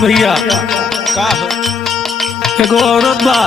भैया का हो? एगो औरत बा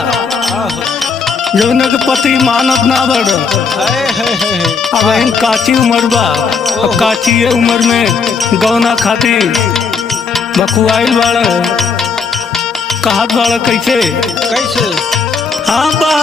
जौन के पति मानत ना बड़। हाय हाय हाय। अब इन काची उम्र बा, अब काची उम्र में गौना खातिर बकुआइल बाड़। कहत बाड़ कैसे कैसे? हाँ बा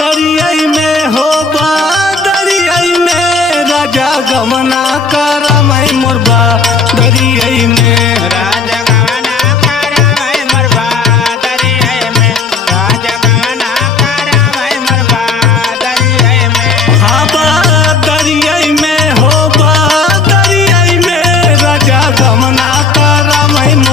दरियाई में हो बा दरियाई में राजा गमना करा मैं मोरबा दरियाई में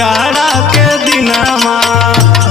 जाड़ा के दिनमा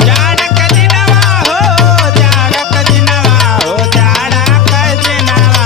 जाड़ा के दिनवा हो जाड़ा के दिनवा हो जाड़ा के दिनवा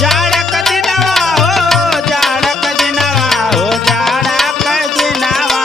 जाड़ा के दिनवा हो जाड़ा के दिनवा हो जाड़ा के दिनवा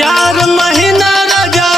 4 महीना राजा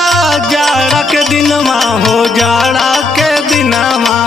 जाड़ा के दिनमा हो जाड़ा के दिनमा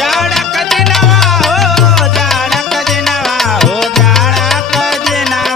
जाड़ा के दिनवा हो जाड़ा के दिनवा हो जाड़ा के दिनवा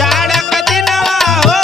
जाड़ा के दिनवा हो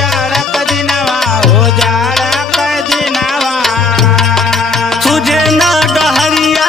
जाड़ा के दिनवा हो जाड़ा के दिनवा तुझे ना डहरिया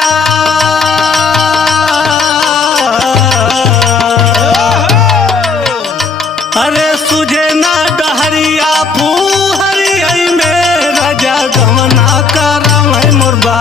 अरे तुझे ना डहरिया फूहरिया में राजा गमना करा मैं मोरबा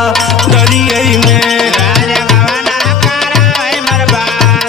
दरियाई में राजा गवना करावै मरबा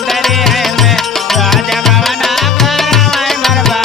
दरिया में राजा गवना करावै मरबा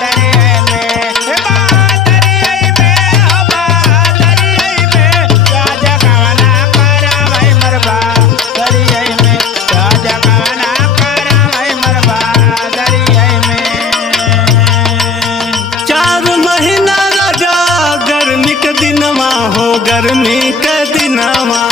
दरिया में हे बा दरिया में हो बा दरिया में राजा गवना करावै मरबा दरिया में राजा गवना करावै मरबा दरिया में 4 महीना राजा गर्मी के दिनमा हो गर्मी के दिनमा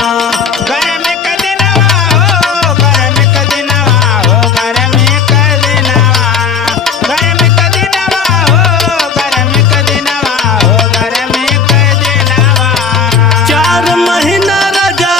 गरम के दिनवा हो गरम के दिनवा हो गरम के दिनवा गरम के दिनवा हो गरम के दिनवा हो गरम के दिनवा 4 महीना राजा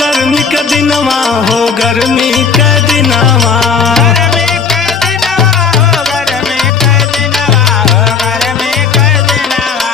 गर्मी के दिनमा हो गर्मी के दिनमा गरम के दिनवा हो गरम के दिनवा हो गरम के दिनवा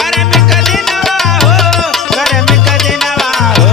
गरम के दिनवा हो गरम के दिनवा हो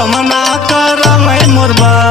गमना कर मैं मोरबा